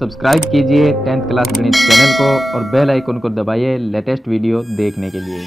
Subscribe कीजिए 10th class गणित channel को और बेल आइकन को दबाइए लेटेस्ट वीडियो देखने के लिए।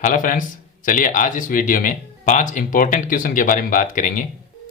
हेलो फ्रेंड्स, चलिए आज इस वीडियो में 5 इंपॉर्टेंट क्वेश्चन के बारे में बात करेंगे।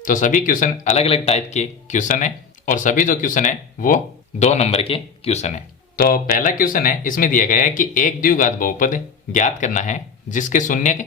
तो सभी क्वेश्चन अलग अलग टाइप के क्वेश्चन हैं और सभी जो क्वेश्चन है वो 2 नंबर के क्वेश्चन है। तो पहला क्वेश्चन है, इसमें दिया गया है कि एक द्विघात बहुपद ज्ञात करना है जिसके शून्य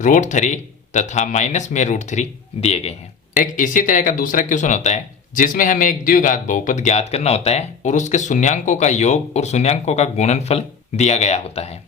√3 तथा माइनस में √3 दिए गए हैं। एक इसी तरह का दूसरा क्वेश्चन होता है जिसमें हमें एक द्विघात बहुपद ज्ञात करना होता है और उसके शून्यांकों का योग और शून्यांकों का गुणनफल दिया गया होता है।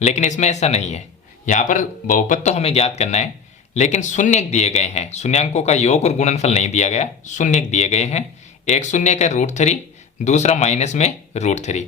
लेकिन इसमें ऐसा नहीं है, यहाँ पर बहुपद तो हमें ज्ञात करना है लेकिन शून्यक दिए गए हैं, शून्यांकों का योग और गुणनफल नहीं दिया गया, शून्यक दिए गए हैं। एक शून्य का √3, दूसरा माइनस में √3।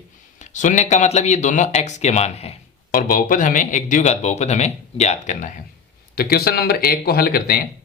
शून्य का मतलब ये दोनों x के मान हैं और बहुपद हमें एक द्विघात बहुपद हमें ज्ञात करना है। तो क्वेश्चन नंबर 1 को हल करते हैं।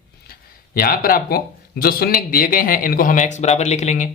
यहाँ पर आपको जो शून्य दिए गए हैं इनको हम x बराबर लिख लेंगे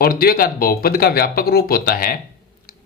और द्विघात बहुपद का व्यापक रूप होता है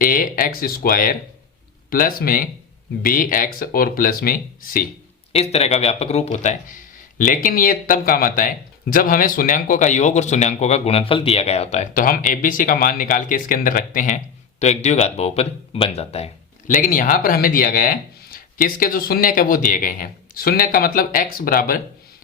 ax² प्लस में bx और प्लस में c। इस तरह का व्यापक रूप होता है, लेकिन ये तब काम आता है जब हमें शून्यांकों का योग और शून्यांकों का गुणनफल दिया गया होता है। तो हम abc का मान निकाल के इसके अंदर रखते हैं तो एक द्विघात बहुपद बन जाता है। लेकिन यहाँ पर हमें दिया गया है कि इसके जो शून्य का वो दिए गए हैं। शून्य का मतलब x बराबर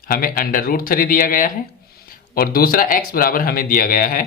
हमें √3 दिया गया है और दूसरा x बराबर हमें दिया गया है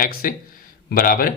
x बराबर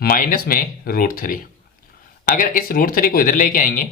माइनस में √3। अगर इस √3 को इधर लेके आएंगे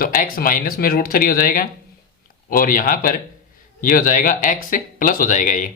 तो x माइनस में √3 हो जाएगा और यहाँ पर ये हो जाएगा x प्लस हो जाएगा, ये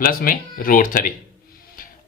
प्लस में √3।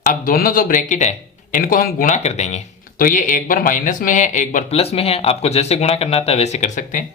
अब दोनों जो ब्रैकेट है इनको हम गुणा कर देंगे तो ये एक बार माइनस में है एक बार प्लस में है। आपको जैसे गुणा करना आता है वैसे कर सकते हैं।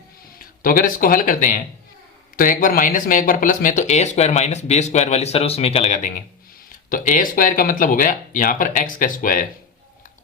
तो अगर इसको हल करते हैं तो एक बार माइनस में एक बार प्लस में, तो a² माइनस b² वाली सर्वसमीका लगा देंगे। तो a² का मतलब हो गया यहाँ पर x का स्क्वायर,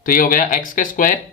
तो ये हो गया x का स्क्वायर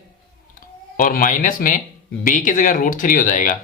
और माइनस में b की जगह √3 हो जाएगा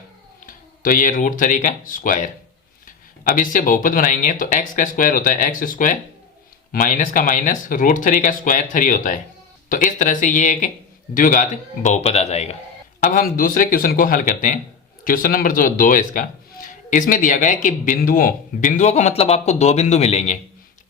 तो ये √3 का स्क्वायर। अब इससे बहुपद बनाएंगे तो x का स्क्वायर होता है x² माइनस का माइनस √3 का स्क्वायर 3 होता है। तो इस तरह से ये एक द्विघात बहुपद आ जाएगा। अब हम दूसरे क्वेश्चन को हल करते हैं। क्वेश्चन नंबर जो 2 है इसमें दिया गया है कि बिंदुओं का मतलब आपको 2 बिंदु मिलेंगे,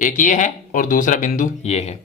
एक ये है और दूसरा बिंदु ये है।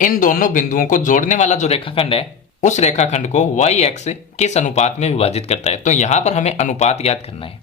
इन दोनों बिंदुओं को जोड़ने वाला जो रेखाखंड है उस रेखाखंड को y-अक्ष किस अनुपात में विभाजित करता है। तो यहाँ पर हमें अनुपात ज्ञात करना है।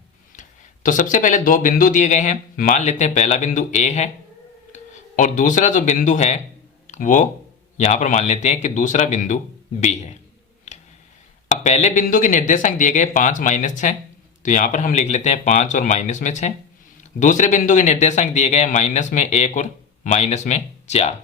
तो सबसे पहले 2 बिंदु दिए गए हैं, मान लेते हैं पहला बिंदु a है और दूसरा जो बिंदु है वो यहाँ पर मान लेते हैं कि दूसरा बिंदु b है। अब पहले बिंदु के निर्देशांक दिए गए 5 - 6, तो यहाँ पर हम लिख लेते हैं 5 और माइनस में 6। दूसरे बिंदु के निर्देशांक दिए गए माइनस में 1 और माइनस में 4,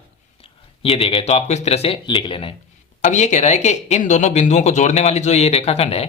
ये दिए गए। तो आपको इस तरह से लिख लेना है। अब ये कह रहा है कि इन दोनों बिंदुओं को जोड़ने वाली जो ये रेखाखंड है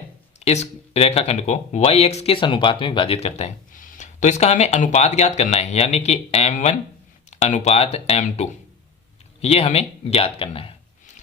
इस रेखाखंड को y-अक्ष किस अनुपात में विभाजित करता है। तो इसका हमें अनुपात ज्ञात करना है, यानी कि m1 अनुपात m2, ये हमें ज्ञात करना है।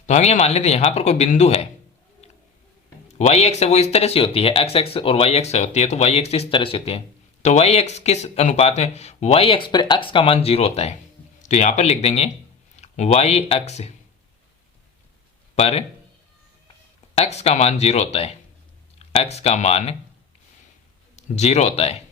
तो हम ये मान लेते हैं यहाँ पर कोई बिंदु है, y-अक्ष वो इस तरह से होती है, x-अक्ष और y-अक्ष होती है, तो y-अक्ष इस तरह से होती है। तो y-अक्ष किस अनुपात में, y-अक्ष पर x का मान 0 होता है। तो यहाँ पर लिख देंगे y-अक्ष पर x का मान 0 होता है, x का मान 0 होता है।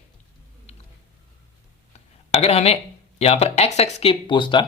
अगर हमें यहाँ पर x-अक्ष की पूछता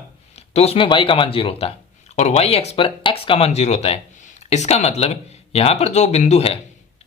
तो उसमें y का मान 0 होता है और y-अक्ष पर x का मान 0 होता है। इसका मतलब यहाँ पर जो बिंदु है,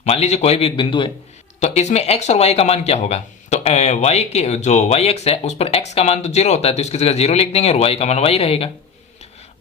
मान लीजिए कोई भी एक बिंदु है, तो इसमें x और y का मान क्या होगा। तो y के जो y-अक्ष है उस पर x का मान तो 0 होता है, तो इसकी जगह 0 लिख देंगे और y का मान y रहेगा।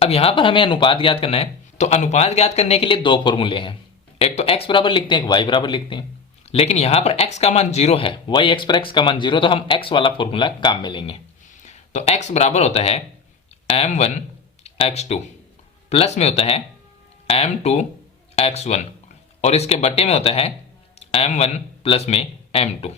अब यहाँ पर हमें अनुपात ज्ञात करना है। तो अनुपात ज्ञात करने के लिए 2 फॉर्मूले हैं, एक तो x बराबर लिखते हैं, एक y बराबर लिखते हैं। लेकिन यहाँ पर x का मान 0 है, y-अक्ष पर x का मान 0, तो हम x वाला फॉर्मूला काम में लेंगे। तो x बराबर होता है m1x2 प्लस में होता है m2x1 और इसके बटे में होता है m1 प्लस में m2।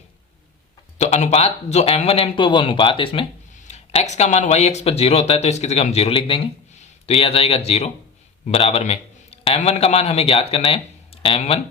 तो अनुपात जो m1 m2 है वो अनुपात है, इसमें x का मान y-अक्ष पर 0 होता है तो इसकी जगह हम 0 लिख देंगे। तो ये आ जाएगा 0 बराबर में m1 का मान हमें ज्ञात करना है, m1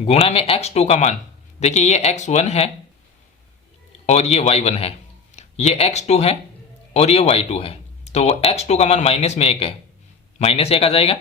गुणा में x2 का मान। देखिए ये x1 है और ये y1 है, ये x2 है और ये y2 है। तो वो x2 का मान माइनस में 1 है, -1 आ जाएगा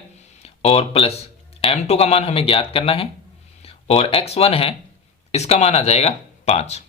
और प्लस m2 का मान हमें ज्ञात करना है और x1 है इसका मान आ जाएगा 5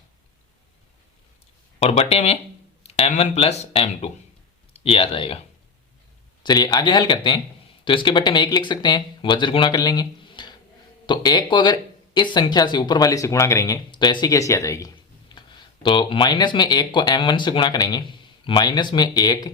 और बटे में m1 प्लस m2 ये आ जाएगा। चलिए आगे हल करते हैं। तो इसके बट्टे में 1 लिख सकते हैं, वज्र गुणा कर लेंगे। तो 1 को अगर इस संख्या से ऊपर वाली से गुणा करेंगे तो ऐसी कैसी आ जाएगी। तो माइनस में 1 को m1 से गुणा करेंगे, माइनस में 1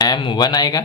m1 आएगा,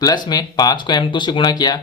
प्लस में 5 को m2 से गुणा किया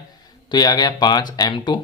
तो ये आ गया 5 m2,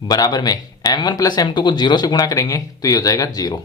बराबर में m1 प्लस m2 को 0 से गुणा करेंगे तो ये हो जाएगा 0।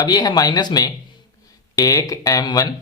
अब ये है माइनस में 1 m1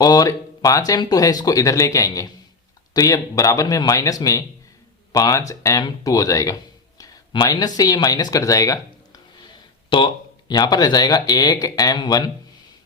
और 5 m2 है, इसको इधर लेके आएंगे तो ये बराबर में माइनस में 5 m2 हो जाएगा। माइनस से ये माइनस कट जाएगा तो यहाँ पर रह जाएगा 1 m1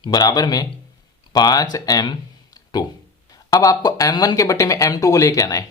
बराबर में 5 m2। अब आपको m1 के बट्टे में m2 को लेके आना है,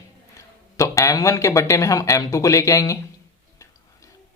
तो m1 के बट्टे में हम m2 को लेके आएंगे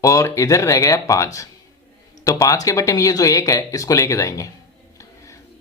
और इधर रह गया 5, तो 5 के बट्टे में ये जो 1 है इसको लेके जाएंगे,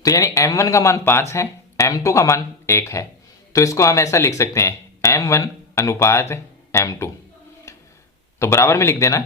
तो यानी m1 का मान 5 है, m2 का मान 1 है। तो इसको हम ऐसा लिख सकते हैं m1 अनुपात m2। तो बराबर में लिख देना,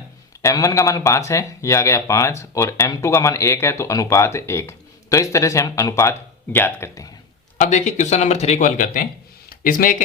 m1 का मान 5 है, ये आ गया 5, और m2 का मान 1 है तो अनुपात 1। तो इस तरह से हम अनुपात ज्ञात करते हैं। अब देखिए क्वेश्चन नंबर 3 को हल करते हैं। इसमें एक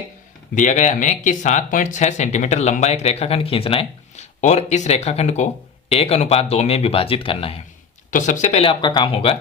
दिया गया हमें कि 7.6 सेंटीमीटर लंबा एक रेखाखंड खींचना है और इस रेखाखंड को 1:2 में विभाजित करना है। तो सबसे पहले आपका काम होगा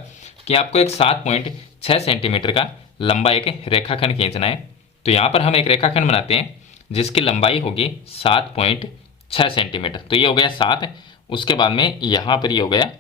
कि आपको एक 7.6 सेंटीमीटर का लंबा एक रेखाखंड खींचना है। तो यहाँ पर हम एक रेखाखंड बनाते हैं जिसकी लंबाई होगी 7.6 सेंटीमीटर। तो ये हो गया 7, उसके बाद में यहाँ पर ये हो गया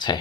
6।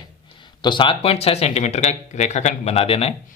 तो 7.6 सेंटीमीटर का एक रेखाखंड बना देना है।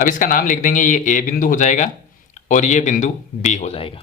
अब इसका नाम लिख देंगे, ये ए बिंदु हो जाएगा और ये बिंदु बी हो जाएगा।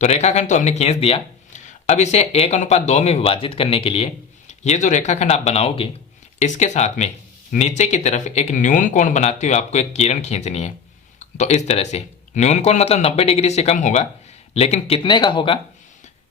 तो रेखाखंड तो हमने खींच दिया। अब इसे 1:2 में विभाजित करने के लिए ये जो रेखाखंड आप बनाओगे इसके साथ में नीचे की तरफ एक न्यून कोण बनाते हुए आपको एक किरण खींचनी है। तो इस तरह से न्यून कोण मतलब 90 डिग्री से कम होगा, लेकिन कितने का होगा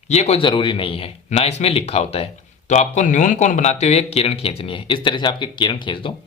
ये कोई ज़रूरी नहीं है, ना इसमें लिखा होता है। तो आपको न्यून कोण बनाते हुए एक किरण खींचनी है। इस तरह से आपकी किरण खींच दो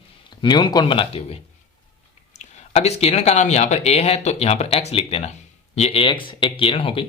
न्यून कोण बनाते हुए। अब इस किरण का नाम यहाँ पर ए है तो यहाँ पर x लिख देना, ये ax एक किरण हो गई।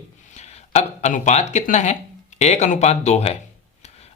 अब अनुपात कितना है, 1:2 है।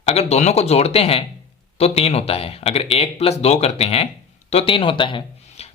अगर दोनों को जोड़ते हैं तो 3 होता है, अगर 1 + 2 करते हैं तो 3 होता है।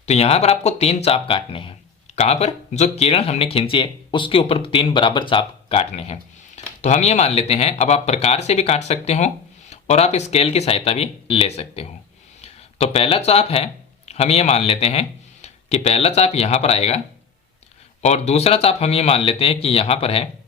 तो यहाँ पर आपको 3 चाप काटने हैं। कहाँ पर, जो किरण हमने खींची है उसके ऊपर 3 बराबर चाप काटने हैं। तो हम ये मान लेते हैं, अब आप प्रकार से भी काट सकते हो और आप स्केल की सहायता भी ले सकते हो। तो पहला चाप है, हम ये मान लेते हैं कि पहला चाप यहाँ पर आएगा, और दूसरा चाप हम ये मान लेते हैं कि यहाँ पर है,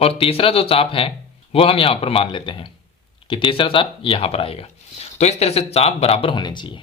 और तीसरा जो चाप है वो हम यहाँ पर मान लेते हैं कि तीसरा चाप यहाँ पर आएगा। तो इस तरह से चाप बराबर होने चाहिए।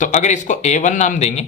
तो अगर इसको A1 नाम देंगे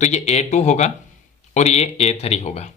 तो ये A2 होगा और ये A3 होगा।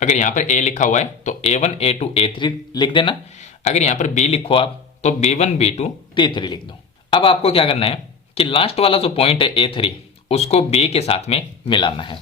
अगर यहाँ पर A लिखा हुआ है तो A1 A2 A3 लिख देना। अगर यहाँ पर B लिखो आप तो B1 B2 T3 लिख दो। अब आपको क्या करना है कि लास्ट वाला जो पॉइंट है A3 उसको B के साथ में मिलाना है।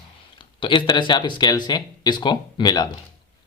तो इस तरह से आप स्केल से इसको मिला दो,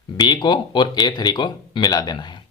B को और A3 को मिला देना है,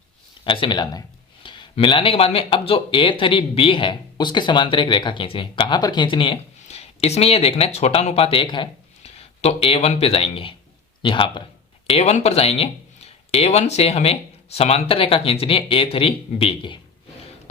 ऐसे मिलाना है। मिलाने के बाद में अब जो A3B है उसके समांतर एक रेखा खींचनी है। कहाँ पर खींचनी है, इसमें ये देखना है छोटा अनुपात 1 है तो A1 पे जाएंगे, यहाँ पर A1 पर जाएंगे। A1 से हमें समांतर रेखा खींचनी है A3B के।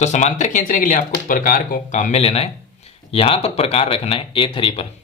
तो समांतर खींचने के लिए आपको प्रकार को काम में लेना है, यहाँ पर प्रकार रखना है A3 पर,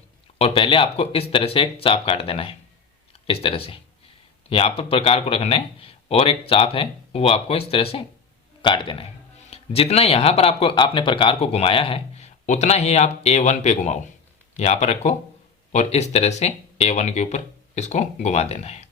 और पहले आपको इस तरह से एक चाप काट देना है, इस तरह से। यहाँ पर प्रकार को रखना है और एक चाप है वो आपको इस तरह से काट देना है। जितना यहाँ पर आपने प्रकार को घुमाया है उतना ही आप A1 पे घुमाओ, यहाँ पर रखो और इस तरह से A1 के ऊपर इसको घुमा देना है।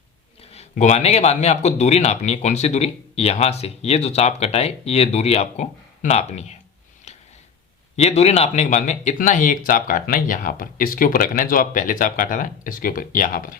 घुमाने के बाद में आपको दूरी नापनी है। कौन सी दूरी, यहाँ से ये जो चाप कटा है ये दूरी आपको नापनी है। ये दूरी नापने के बाद में इतना ही एक चाप काटना है, यहाँ पर इसके ऊपर रखना है जो आप पहले चाप काटा था इसके ऊपर, यहाँ पर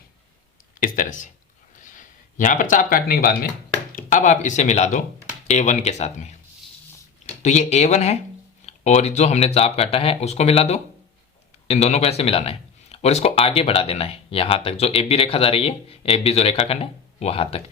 इस तरह से। यहाँ पर चाप काटने के बाद में अब आप इसे मिला दो A1 के साथ में। तो ये A1 है और जो हमने चाप काटा है उसको मिला दो, इन दोनों को ऐसे मिलाना है और इसको आगे बढ़ा देना है यहाँ तक, जो AB रेखा जा रही है, AB जो रेखाखंड है वहाँ तक।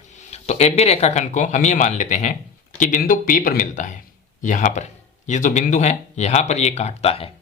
तो AB रेखाखंड को हम ये मान लेते हैं कि बिंदु P पर मिलता है। यहाँ पर ये जो बिंदु है यहाँ पर ये काटता है।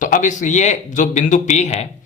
तो अब ये जो बिंदु P है,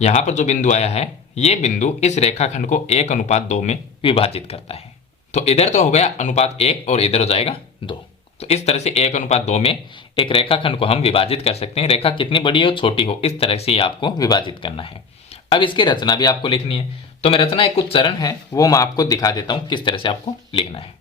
यहाँ पर जो बिंदु आया है, ये बिंदु इस रेखाखंड को 1:2 में विभाजित करता है। तो इधर तो हो गया अनुपात 1 और इधर हो जाएगा 2। तो इस तरह से 1:2 में एक रेखाखंड को हम विभाजित कर सकते हैं। रेखा कितनी बड़ी हो छोटी हो, इस तरह से आपको विभाजित करना है। अब इसकी रचना भी आपको लिखनी है, तो मैं रचना एक कुछ चरण है वो मैं आपको दिखा देता हूं किस तरह से आपको लिखना है।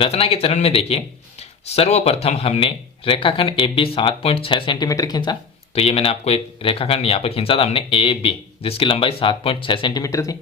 रचना के चरण में देखिए, सर्वप्रथम हमने रेखाखंड ए बी 7.6 सेंटीमीटर खींचा। तो ये मैंने आपको एक रेखाखंड यहाँ पर खींचा था हमने ए बी, जिसकी लंबाई 7.6 सेंटीमीटर थी।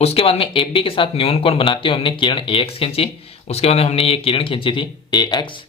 उसके बाद में ए बी के साथ न्यून कोण बनाते हुए हमने किरण ए एक्स खींची। उसके बाद में हमने ये किरण खींची थी ए एक्स।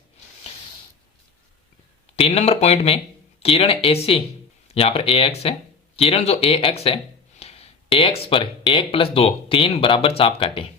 3 नंबर पॉइंट में किरण ए सी, यहाँ पर ए एक्स है, किरण जो ए एक्स है, ए एक्स पर 1 + 2 3 बराबर चाप काटे।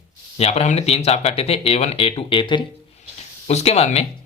यहाँ पर हमने 3 चाप काटे थे, A1 A2 A3। उसके बाद में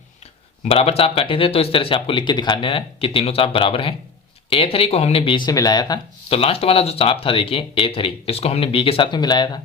बराबर चाप काटे थे, तो इस तरह से आपको लिख के दिखा देना है कि तीनों चाप बराबर हैं। A3 को हमने B से मिलाया था, तो लास्ट वाला जो चाप था देखिए A3, इसको हमने B के साथ में मिलाया था।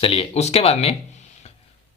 चलिए उसके बाद में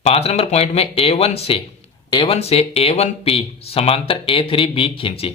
5 नंबर पॉइंट में A1 से A1P समांतर A3B खींची।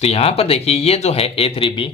तो यहाँ पर देखिए ये जो है A3B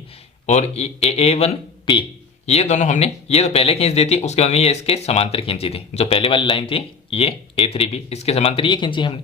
और A1P, ये दोनों हमने, ये तो पहले खींच दी थी, उसके बाद में ये इसके समांतर खींची थी। जो पहले वाली लाइन थी ये A3B, इसके समांतर ये खींची हमने,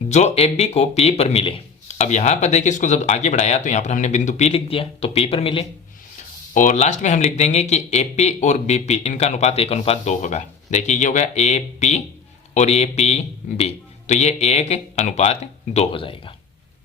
जो AB को P पर मिले। अब यहाँ पर देखिए इसको जब आगे बढ़ाया तो यहाँ पर हमने बिंदु P लिख दिया, तो P पर मिले। और लास्ट में हम लिख देंगे कि AP और BP इनका अनुपात 1:2 होगा। देखिए ये हो गया AP और ये PB, तो ये 1:2 हो जाएगा।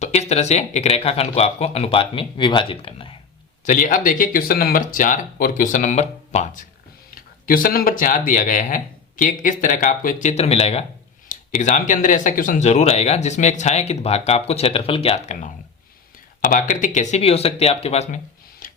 तो इस तरह से एक रेखाखंड को आपको अनुपात में विभाजित करना है। चलिए अब देखिए क्वेश्चन नंबर 4 और क्वेश्चन नंबर 5। क्वेश्चन नंबर 4 दिया गया है कि इस तरह का आपको एक चित्र मिलेगा। एग्जाम के अंदर ऐसा क्वेश्चन जरूर आएगा जिसमें एक छायांकित भाग का आपको क्षेत्रफल ज्ञात करना हो। अब आकृति कैसी भी हो सकती है आपके पास में।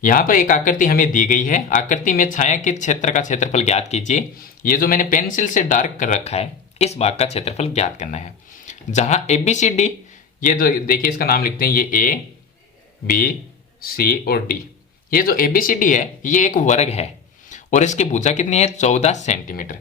यहाँ पर एक आकृति हमें दी गई है, आकृति में छायांकित क्षेत्र का क्षेत्रफल ज्ञात कीजिए। ये जो मैंने पेंसिल से डार्क कर रखा है, इस भाग का क्षेत्रफल ज्ञात करना है। जहाँ ABCD, ये जो देखिए इसका नाम लिखते हैं, ये A B C और D। ये जो ABCD है ये एक वर्ग है और इसकी भुजा कितनी है, 14 सेंटीमीटर।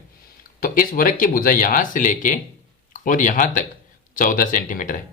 तो इस वर्ग की भुजा यहाँ से लेके और यहाँ तक 14 सेंटीमीटर है।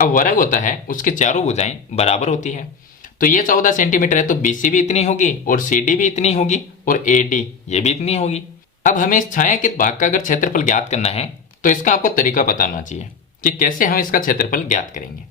अब वर्ग होता है उसके चारों भुजाएं बराबर होती है, तो ये 14 सेंटीमीटर है, तो BC भी इतनी होगी और CD भी इतनी होगी और AD ये भी इतनी होगी। अब हमें इस छायांकित भाग का अगर क्षेत्रफल ज्ञात करना है तो इसका आपको तरीका पता होना चाहिए कि कैसे हम इसका क्षेत्रफल ज्ञात करेंगे।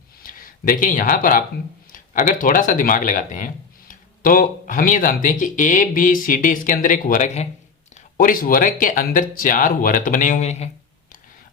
देखिए यहाँ पर आप अगर थोड़ा सा दिमाग लगाते हैं तो हम ये जानते हैं कि ABCD इसके अंदर एक वर्ग है और इस वर्ग के अंदर 4 वृत्त बने हुए हैं।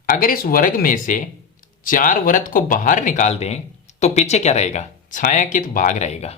अगर इस वर्ग में से 4 वृत्त को बाहर निकाल दें तो पीछे क्या रहेगा, छायांकित भाग रहेगा।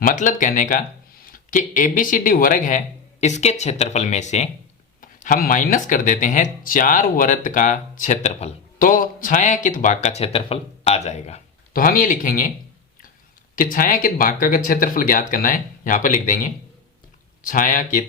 मतलब कहने का कि ABCD वर्ग है, इसके क्षेत्रफल में से हम माइनस कर देते हैं 4 वृत्त का क्षेत्रफल, तो छायांकित भाग का क्षेत्रफल आ जाएगा। तो हम ये लिखेंगे कि छायांकित भाग का अगर क्षेत्रफल ज्ञात करना है, यहां पर लिख देंगे छायांकित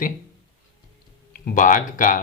भाग का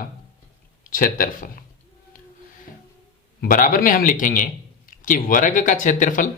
क्षेत्रफल बराबर में हम लिखेंगे कि वर्ग का क्षेत्रफल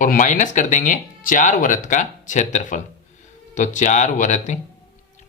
और माइनस कर देंगे 4 वृत्त का क्षेत्रफल, तो 4 वृत्त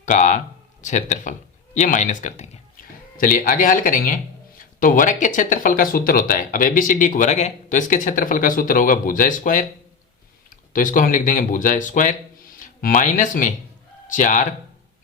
का क्षेत्रफल ये माइनस कर देंगे। चलिए आगे हल करेंगे। तो वर्ग के क्षेत्रफल का सूत्र होता है, अब ABCD एक वर्ग है तो इसके क्षेत्रफल का सूत्र होगा भुजा स्क्वायर, तो इसको हम लिख देंगे भुजा स्क्वायर माइनस में 4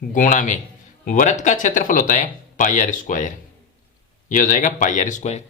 गुणा में वृत्त का क्षेत्रफल होता है पाई आर स्क्वायर, ये हो जाएगा पाई आर स्क्वायर।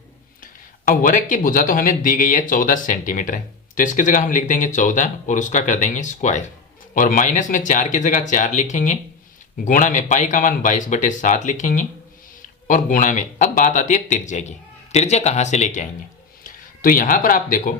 अब वर्ग की भुजा तो हमें दी गई है 14 सेंटीमीटर है, तो इसकी जगह हम लिख देंगे 14 और उसका कर देंगे स्क्वायर, और माइनस में 4 की जगह 4 लिखेंगे, गुणा में पाई का मान 22/7 लिखेंगे, और गुणा में अब बात आती है त्रिज्या की। त्रिज्या कहाँ से लेके आएंगे, तो यहाँ पर आप देखो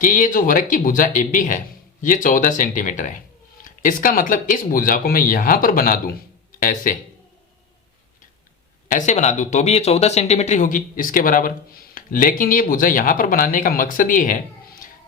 कि ये जो वर्ग की भुजा AB है ये 14 सेंटीमीटर है। इसका मतलब इस भुजा को मैं यहाँ पर बना दूं, ऐसे बना दूं तो भी ये 14 सेंटीमीटर होगी इसके बराबर। लेकिन ये भुजा यहाँ पर बनाने का मकसद ये है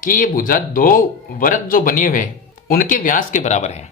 कि ये भुजा 2 वृत्त जो बने हुए हैं उनके व्यास के बराबर है।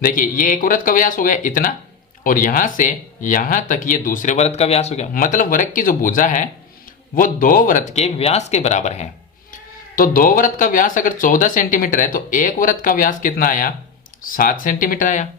देखिए ये एक वृत्त का व्यास हो गया इतना, और यहाँ से यहाँ तक ये दूसरे वृत्त का व्यास हो गया। मतलब वर्ग की जो भुजा है वो 2 वृत्त के व्यास के बराबर है। तो 2 वृत्त का व्यास अगर 14 सेंटीमीटर है तो एक वृत्त का व्यास कितना आया, 7 सेंटीमीटर आया।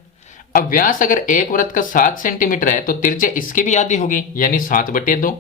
अब व्यास अगर एक वृत्त का 7 सेंटीमीटर है तो त्रिज्या इसकी भी आधी होगी, यानी 7/2,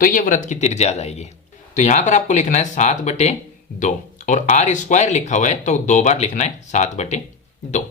तो ये वृत्त की त्रिज्या आ जाएगी। तो यहाँ पर आपको लिखना है 7/2, और आर स्क्वायर लिखा हुआ है तो 2 बार लिखना है 7/2।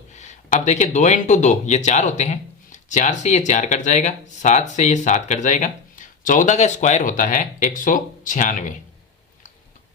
अब देखिए 2 × 2 ये 4 होते हैं, 4 से ये 4 कट जाएगा, 7 से ये 7 कट जाएगा, 14 का स्क्वायर होता है 196,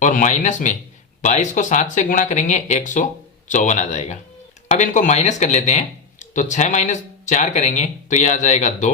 और माइनस में 22 को 7 से गुणा करेंगे 154 आ जाएगा। अब इनको माइनस कर लेते हैं, तो 6 माइनस 4 करेंगे तो ये आ जाएगा 2,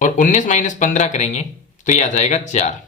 और 19 माइनस 15 करेंगे तो ये आ जाएगा 4।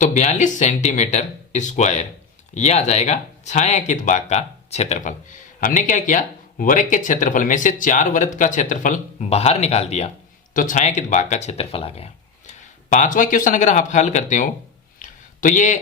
तो 42 सेंटीमीटर स्क्वायर ये आ जाएगा छायांकित भाग का क्षेत्रफल। हमने क्या किया, वर्ग के क्षेत्रफल में से 4 वर्ग का क्षेत्रफल बाहर निकाल दिया, तो छायांकित भाग का क्षेत्रफल आ गया। 5वां क्वेश्चन अगर आप हल करते हो तो ये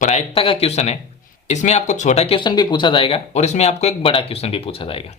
प्रायिकता का क्वेश्चन है। इसमें आपको छोटा क्वेश्चन भी पूछा जाएगा और इसमें आपको एक बड़ा क्वेश्चन भी पूछा जाएगा।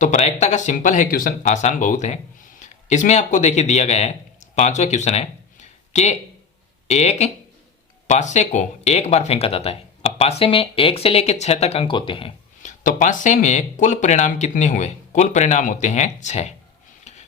तो प्रायिकता का सिंपल है क्वेश्चन, आसान बहुत है। इसमें आपको देखिए दिया गया है, 5वां क्वेश्चन है कि एक पासे को एक बार फेंका जाता है। अब पासे में 1 से लेकर 6 तक अंक होते हैं, तो पासे में कुल परिणाम कितने हुए? कुल परिणाम होते हैं 6,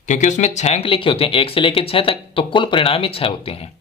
क्योंकि उसमें 6 अंक लिखे होते हैं 1 से लेकर 6 तक, तो कुल परिणाम ही 6 होते हैं।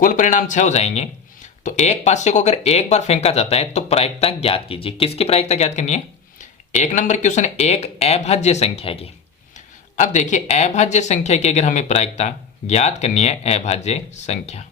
कुल परिणाम 6 हो जाएंगे। तो एक पासे को अगर एक बार फेंका जाता है तो प्रायिकता ज्ञात कीजिए। किसकी प्रायिकता ज्ञात करनी है? 1 नंबर क्वेश्चन एक अभाज्य संख्या की। अब देखिए अभाज्य संख्या की अगर हमें प्रायिकता ज्ञात करनी है, अभाज्य संख्या,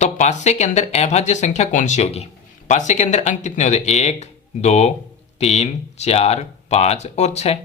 तो पासे के अंदर अभाज्य संख्या कौन सी होगी? पासे के अंदर अंक कितने होते हैं? 1 2 3 4 5 और 6।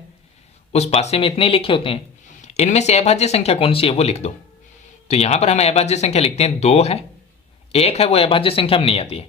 उस पासे में इतने ही लिखे होते हैं। इनमें से अभाज्य संख्या कौन सी है वो लिख दो। तो यहां पर हम अभाज्य संख्या लिखते हैं, 2 है, 1 है वो अभाज्य संख्या में नहीं आती है,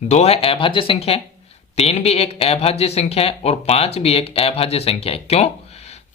2 है अभाज्य संख्या है, 3 भी एक अभाज्य संख्या है और 5 भी एक अभाज्य संख्या है। क्यों?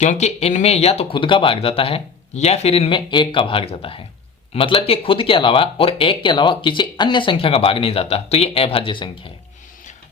क्योंकि इनमें या तो खुद का भाग जाता है या फिर इनमें 1 का भाग जाता है। मतलब कि खुद के अलावा और 1 के अलावा किसी अन्य संख्या का भाग नहीं जाता, तो ये अभाज्य संख्या है।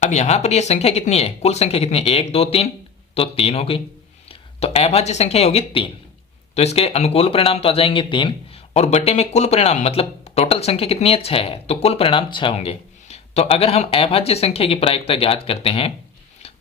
अब यहां पर ये संख्या कितनी है? कुल संख्या कितनी है? 1 2 3, तो 3 हो गई। तो अभाज्य संख्या होगी 3, तो इसके अनुकूल परिणाम तो आ जाएंगे 3, और बटे में कुल परिणाम मतलब टोटल संख्या कितनी है? 6 है, तो कुल परिणाम 6 होंगे। तो अगर हम अभाज्य संख्या की प्रायिकता ज्ञात करते हैं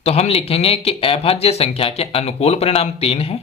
तो हम लिखेंगे कि अभाज्य संख्या के अनुकूल परिणाम 3 है,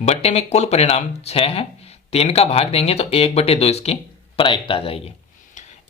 बटे में कुल परिणाम 6 है, 3 का भाग देंगे तो 1/2 इसकी प्रायिकता आ जाएगी।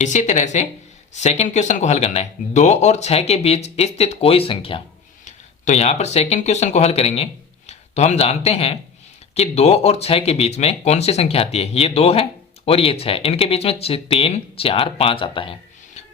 इसी तरह से सेकंड क्वेश्चन को हल करना है, 2 और 6 के बीच स्थित कोई संख्या। तो यहां पर सेकंड क्वेश्चन को हल करेंगे तो हम जानते हैं कि 2 और 6 के बीच में कौन सी संख्या आती है? ये 2 है और ये 6, इनके बीच में 3 4 5 आता है।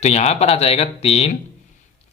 तो यहां पर आ जाएगा 3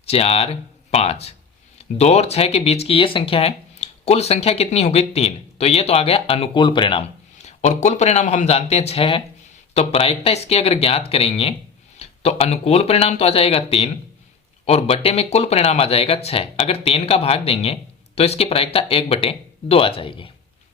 4 5। 2 और 6 के बीच की ये संख्या है, कुल संख्या कितनी हो गई? 3। तो ये तो आ गया अनुकूल परिणाम, और कुल परिणाम हम जानते हैं 6 है। तो प्रायिकता इसकी अगर ज्ञात करेंगे तो अनुकूल परिणाम तो आ जाएगा 3 और बटे में कुल परिणाम आ जाएगा 6। अगर 3 का भाग देंगे तो इसकी प्रायिकता 1/2 आ जाएगी।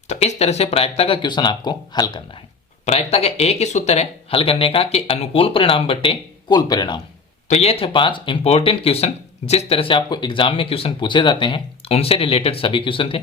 तो इस तरह से प्रायिकता का क्वेश्चन आपको हल करना है। प्रायिकता का एक ही सूत्र है हल करने का कि अनुकूल परिणाम बटे कुल परिणाम। तो ये थे 5 इंपॉर्टेंट क्वेश्चन। जिस तरह से आपको एग्जाम में क्वेश्चन पूछे जाते हैं उनसे रिलेटेड सभी क्वेश्चन थे,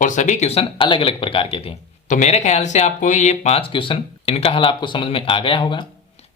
और सभी क्वेश्चन अलग अलग प्रकार के थे। तो मेरे ख्याल से आपको ये 5 क्वेश्चन, इनका हल आपको समझ में आ गया होगा।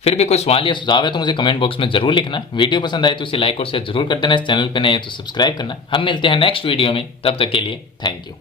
फिर भी कोई सवाल या सुझाव है तो मुझे कमेंट बॉक्स में जरूर लिखना। वीडियो पसंद आए तो इसे लाइक और शेयर जरूर कर देना। इस चैनल पर नए हैं तो सब्सक्राइब करना। हम मिलते हैं नेक्स्ट वीडियो में, तब तक के लिए थैंक यू।